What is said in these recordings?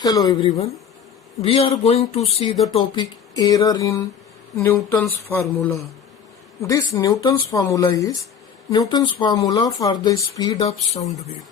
Hello everyone. We are going to see the topic error in Newton's formula. This Newton's formula is Newton's formula for the speed of sound wave.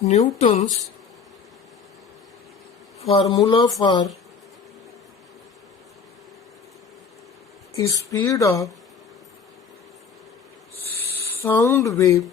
Newton's formula for speed of sound wave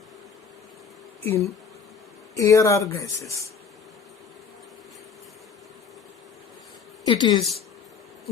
in air or gases. It is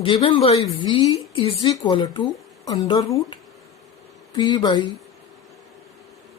given by V is equal to under root P by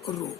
rho,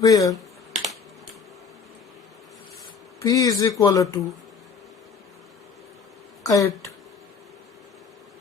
where P is equal to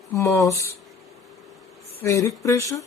atmospheric pressure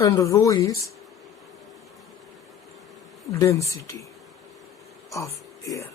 and rho is density of air.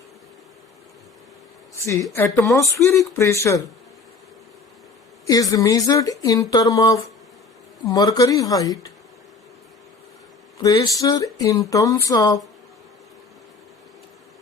See, atmospheric pressure is measured in terms of mercury height. Pressure in terms of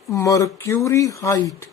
mercury height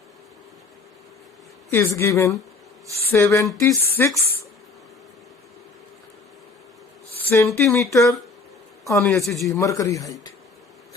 is given 76 centimeter on Hg, mercury height,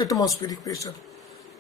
atmospheric pressure.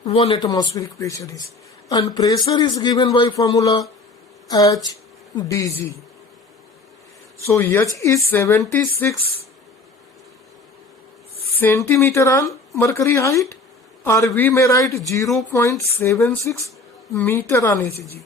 1 atmospheric pressure is, and pressure is given by formula Hdg. So H is 76 centimeter on mercury height, or we may write 0.76 meter on Hg.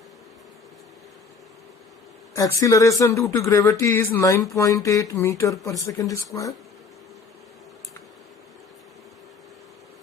Acceleration due to gravity is 9.8 meter per second square.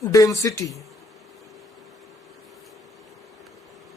Density.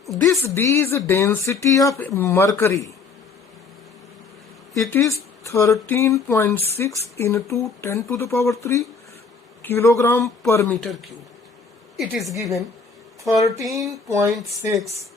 This D is density of mercury. It is 13.6 into 10 to the power 3 kilogram per meter cube. It is given 13.6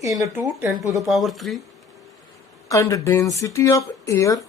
into 10 to the power 3. And density of air,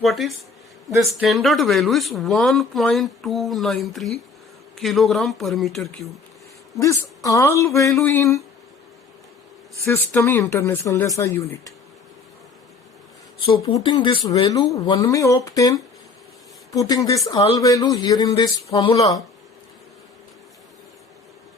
what is? The standard value is 1.293 kilogram per meter cube. This all value in System International SI unit. So putting this value, one may obtain, putting this all value here in this formula,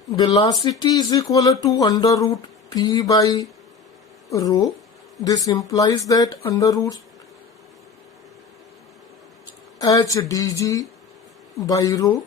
velocity is equal to under root P by rho. This implies that under root Hdg by rho,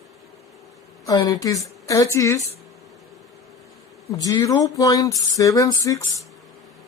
and it is H is 0.76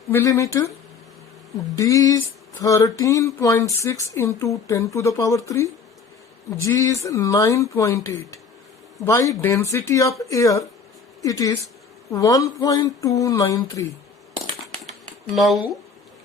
millimeter, D is 13.6 into 10 to the power 3, G is 9.8. By density of air, it is 1.293. Now,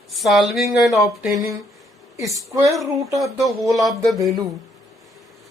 solving and obtaining square root of the whole of the value,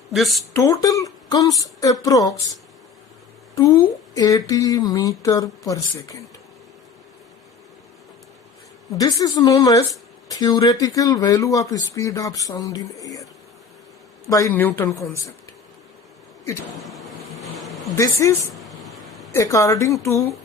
this total comes approx 280 meter per second. This is known as theoretical value of speed of sound in air by Newton concept. This is according to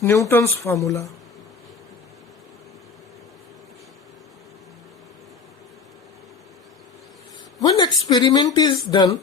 Newton's formula. When experiment is done,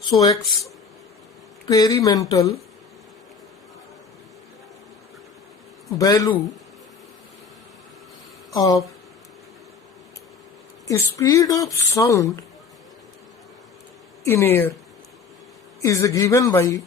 so experimental value of speed of sound in air is given by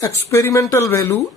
experimental value.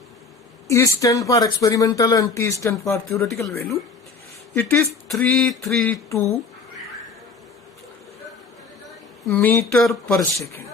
E stand for experimental and T stand for theoretical value. It is 332 meter per second.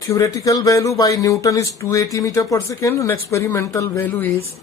Theoretical value by Newton is 280 meter per second, and experimental value is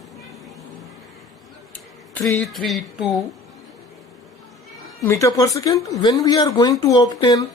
332 meter per second. When we are going to obtain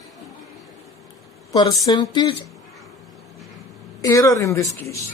percentage error in this case,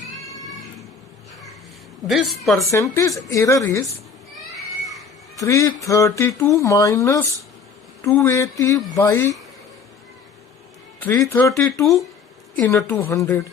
this percentage error is 332 minus 280 by 332 in 200.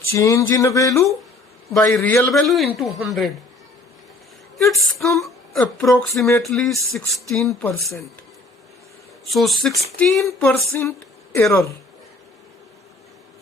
Change in value by real value into 100. It's come approximately 16%. So 16% error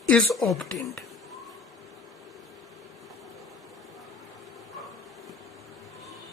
is obtained.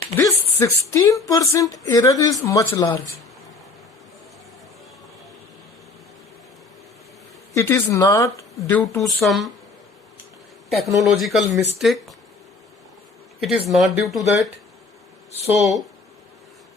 This 16% error is much large. It is not due to some technological mistake. It is not due to that. So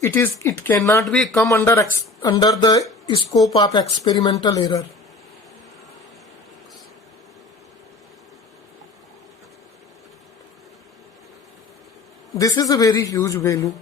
it cannot be come under the scope of experimental error. This is a very huge value.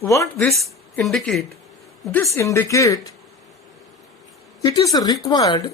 What this indicate? This indicate it is required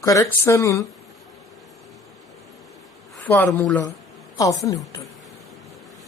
correction in formula of Newton.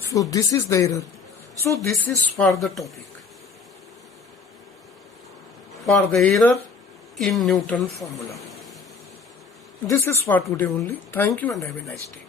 So this is the error. So this is for the topic. For the error in Newton formula. This is for today only. Thank you and have a nice day.